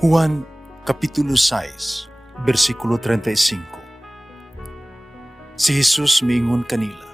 Juan Kapitulo 6, versikulo 35. Si Jesus miingon kanila,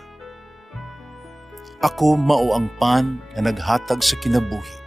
"Ako mao ang pan nga naghatag sa kinabuhi.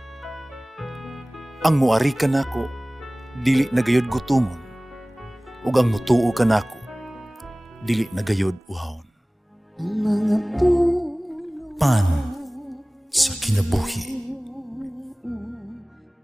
Ang muari kanako, dili nagayod gutomon, ug ang mutuo kanako, dili nagayod uhawon." Pan sa kinabuhi.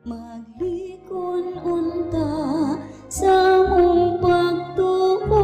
Maglikon unta sa mong pagtuo,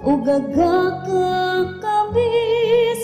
ug gagakabi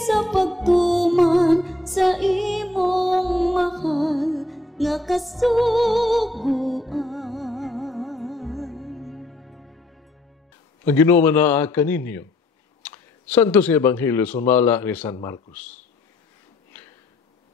sa pagtuman sa imong mahal nga kasuguan. Ang Ginoo manaa kaninyo. Santos nga Ebanghelyo sumala ni San Marcos.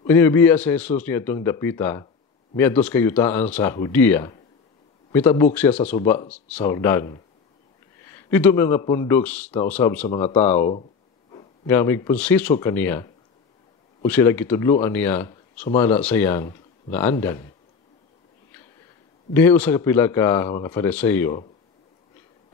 Unibiya sa Jesus niya itong dapita, miadtos kayutaan sa Hudiya, mitabuk siya sa suba sa Jordan. Dito may mga pundoks na usab sa mga tao, nga migpunsiso kaniya, ug sila gitudloan niya sumala sa iyang naandan. Dihe usa ka pila ka mga Fariseo,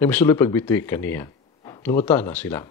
na misuloy pagbitik kaniya. Nangutana sila.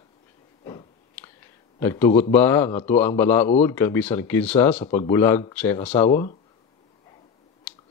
Nagtugot ba ang ato ang balaod kang bisan kinsa sa pagbulag sa iyang asawa?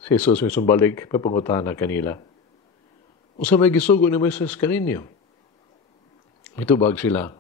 Si Jesus may sumbalik, may pangutana kanila. Unsa may gisugo ni Moises kaninyo? Mitubag sila.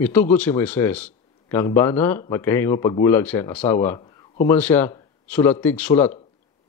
Mitugot si Moises, kang bana magkahingo pagbulag sa iyang asawa, human siya sulatig-sulat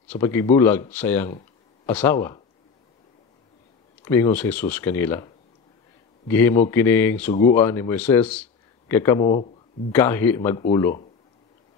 sa pagkibulag sa iyang asawa. Mingon si Jesus kanila, gihimo kining suguan ni Moises, kaya kamo gahi mag-ulo.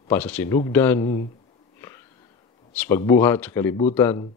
Pa sa sinugdan, sa pagbuhat sa kalibutan,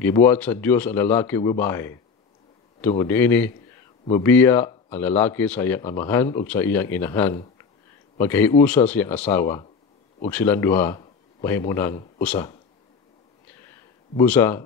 gibuhat sa Diyos ang lalaki o babae. Tungod niini, mubiya ang lalaki sa iyang amahan o sa iyang inahan, magkahiusa sa iyang asawa, o silang duha, mahimunang usa. Busa,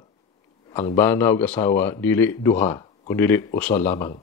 ang bana o asawa, dili duha, kundi usa lamang.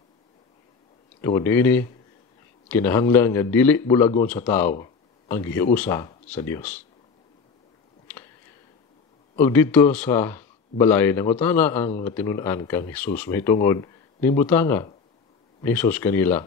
Tungod niini, kinahanglan nga dili bulagon sa tao ang gihiusa sa Dios. Og dito sa balay nangutana ang tinun-an kang Jesus mahitungod ning butanga ni Jesus kanila.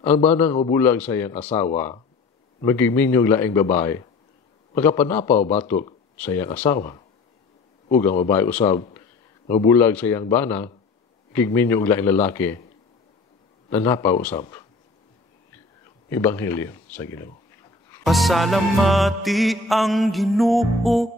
Ang banang ubulag sa iyang asawa, magigminyog laing babae, makapanapaw batok sa iyang asawa. Ug ang babae usab nga ubulag sa iyang bana, gigminyog laing lalaki, nanapaw usab. Ebanghelyo sa Ginoo. Pasalamati ang Ginoo,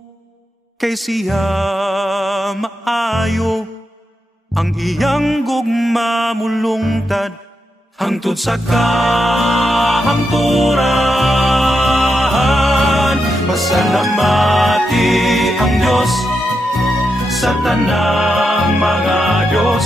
kay siya maayo, ang iyang gugma mulungtad, hangtod sa kahangturan. Pasalamati ang Diyos sa tanang mga Diyos,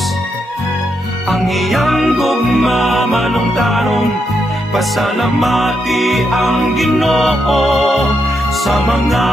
ang iyang gugma malungtaron. Pasalamati ang Ginoo sa mga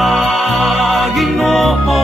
Ginoo,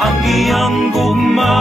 ang iyang gugma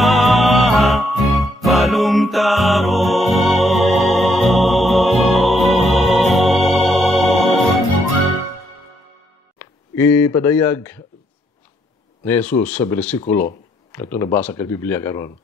balungtaron. Ipadayag ni Jesus sa bersikulo na ito nabasa ka Biblia karon.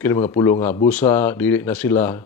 Kini mga pulong nga busa, dili na sila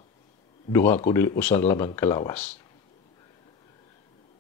duha kundi usa lamang kalawas.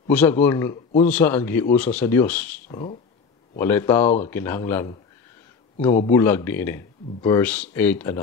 Busa kung unsa ang giusa sa Dios, no? Walay tao nga kinahanglan nga mabulag diini. Verse 8 and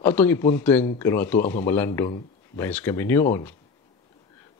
9. Atong ipunteng karon ato ang mamalandong bahin sa kaminyoon.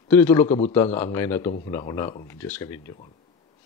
Tunitulo ka buta nga angay natong hunahunahon Dios kaminyoon.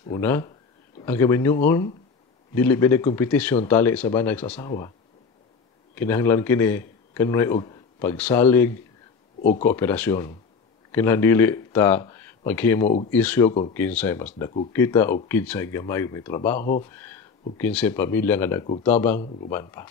Una, ang kaminyoon dili bede kompetisyon tali sa banag sa asawa. Kinahanglan kini kanunay og pagsalig o kooperasyon. Kinahanglan ta maghimo og isyu kung kinsay mas dako kita o kinsay gamay may trabaho o kinsay pamilya nga dako tabang uban pa.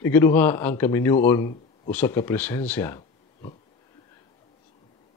Ikaduha, ang kaminyoon usa ka presensya. No?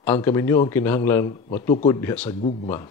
Ang kaminyoon kinahanglan matukod diha sa gugma.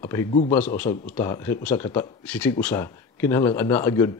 Apay gugma sa usa ka sisig usa kinahanglan anaa gyud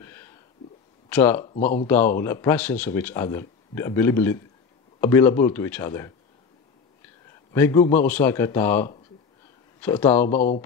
sa maong tao na presence of each other, the available to each other. May gugma usa ka tao sa tao maong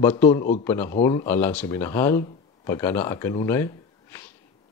baton og panahon alang sa minahal, pagkana kanunay,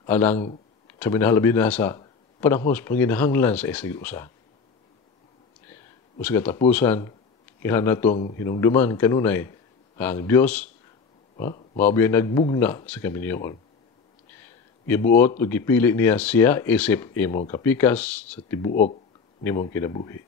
alang sa minahal na sa panahon sa panginahanglan sa isig usa. O sa katapusan, kailan natong hinungduman kanunay, ang Dios, maubiyang nagbugna sa kaminyoon. Gibuot o gipili niya siya isip imong kapikas sa tibuok nimong kinabuhi.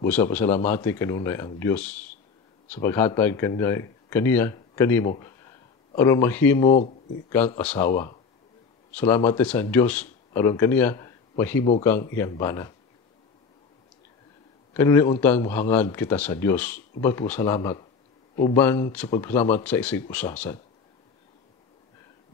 Busa pasalamati kanunay ang Dios sa paghatag kanimo aron mahimo kang asawa. Salamat sa Dios aron kaniya mahimo kang iyang bana. Kanunay untang muhangad kita sa Dios. Uban po salamat. Uban sa pagpasalamat sa isig usasan.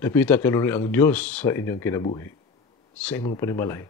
Napita kanunay ang Dios sa inyong kinabuhi, sa imong panimalay.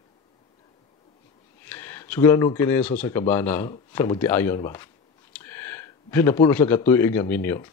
Sugalan nung kineso sa kabana, sa magtiayon ba? Kasi napunos lang katuig nga minyo.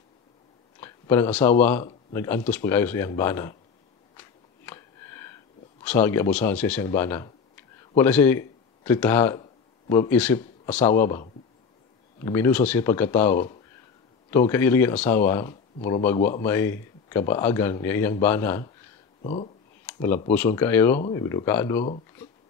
Parang asawa, nag-antos pag-ayo sa iyang bana. Usagi, abusahan siya siyang bana. Wala siya tritaha, isip asawa ba? Gaminusa siya pagkatao. Itong kailig ang asawa, magwa may kapaagan niya iyang bana, no? Malapuson kayo, edukado,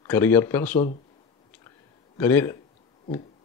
career person. Ganit,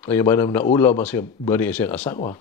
ang ba naman naulaw ba siya bani siyang asawa?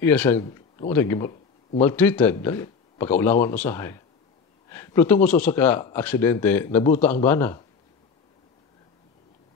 Iya siyang, maltreated, pagkaulawan usahay. Pero tungkol sa ka-aksidente, nabuta ang bana.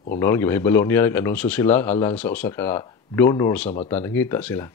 Kung nalang, gibahibalon niya, nag-anunso sila, alang sa usa ka donor sa mata, nangita sila.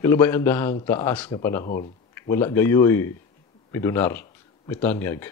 Kilabay ang dahang taas nga panahon, wala gayoy, midunar, mitanyag.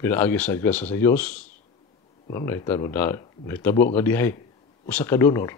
Pinaagi sa grasa sa Diyos, no, nahitabo nga dihay, usa ka donor.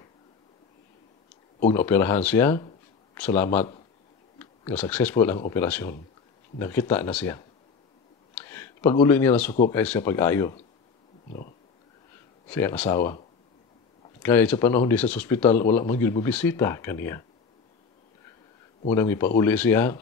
Ug naoperahan siya, salamat nga successful ang operasyon. Nakita na siya. Pag-uli niya nasukok ay siya pag-ayo. No? Siyang asawa. Kaya sa panahon di sa hospital, wala magyud bisita kaniya. Unang ipauli siya,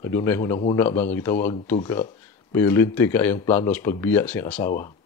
adunay hunang-huna ba nga gitawag ito ka, violente ka ang planos pagbiya siyang asawa.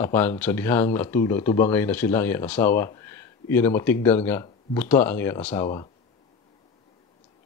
Apan sa dihang natubangay na sila ang iyang asawa, iyan na matigdan nga buta ang iyang asawa.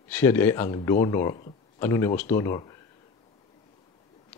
Siya di ay ang donor, anonymous donor,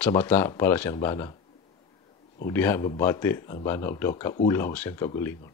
sa mata para siyang bana. O diha mabati ang bana o daw kaulaw siyang kagalingon.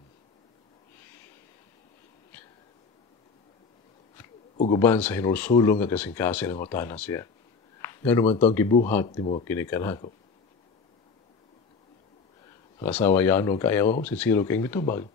Uguban sa hinulsulong nga kasing-kasing ang utana siya. Nga naman itong gibuhat ni mo kinikanako. Ang asawa yano kayo, sincero kayong mitubag.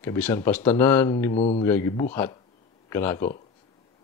Kabisan pastanan ni mong gibuhat kanako,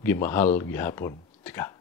gimahal gihapon. Tika.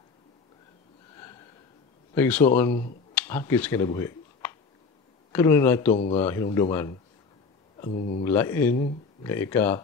Nagsoon, hakit sa kinabuhi. Karoon na itong hinungduman, ang lain nga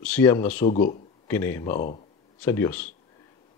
siyam nga sugo kini mao sa Dios.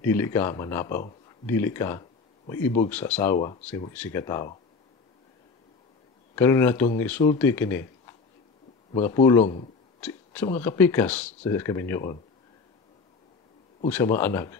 Dili ka manapaw, dili ka maibog sa asawa sa imong isig katao. Karoon na itong isulti kini, mga pulong sa mga kapikas sa kaminyoon. O sa mga anak,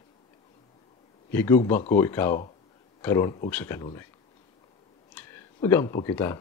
higugma ko ikaw, karon og sa kanunay. Magampo kita.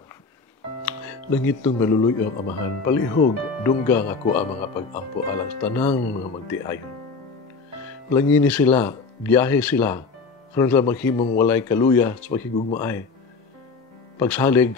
Langitong maluluy ang amahan, palihog, dungga nga ko ang mga pag-ampo alang sa tanang mga magtiayon. Langini sila, biyahe sila, karon sila maghimong walay kaluya sa paghigugmaay. Pagsalig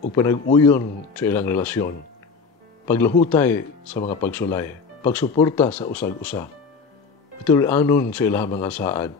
o panag-uyon sa ilang relasyon, paglahutay sa mga pagsulay, pagsuporta sa usag-usa, maturianon sa ilang mga saad,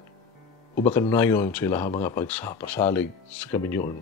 o bakanayon sa ilang mga pagsapasalig sa kaminyoon.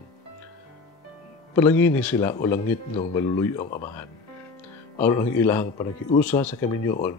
Palangini sila o langit ng maluluyo ang amahan. Aron ang ilang panakiusa sa kaminyoon,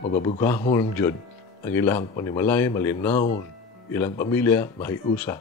mababugahon jud ang ilang panimalay, malinaw, ilang pamilya, mahiusa.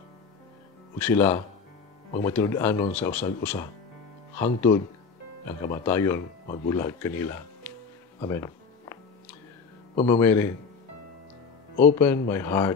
Ug sila magmatulod-anon sa usag-usa. Hangtod ang kamatayon magbulag kanila. Amen. Mama Mary, open my heart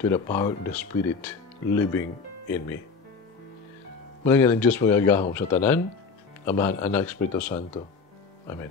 to the power of the Spirit living in me. Malangin ang Diyos magagahom sa tanan, Amahan, Anak, Espiritu Santo. Amen.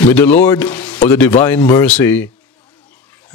May the Lord of the divine mercy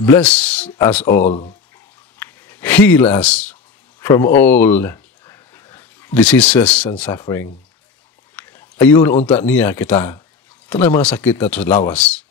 bless us all, heal us from all diseases and suffering. Ayun unta niya kita. Tanang mga sakit na to sa lawas.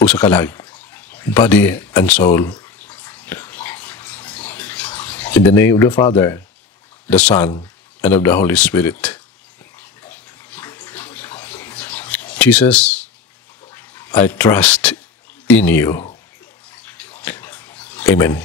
O sa kalag. Body and soul. In the name of the Father, the Son, and of the Holy Spirit. Jesus, I trust in you. Amen.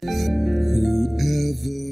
Whoever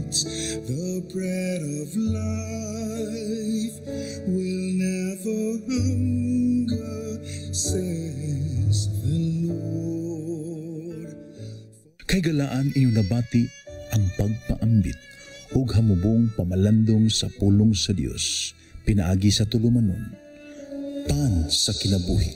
eats the bread of life will never hunger, says the Lord. Kay galaan inyong nabati ang pagpaambit ug hamubong pamalandong sa pulong sa Dios pinaagi sa tulumanon. Pan sa kinabuhi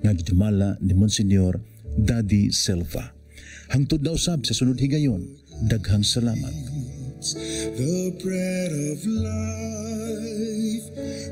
nga gidumala ni Monsignor Daddy Selva. Hangtod na usab sa sunod higayon, daghang salamat. The bread of life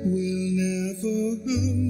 will never hunger.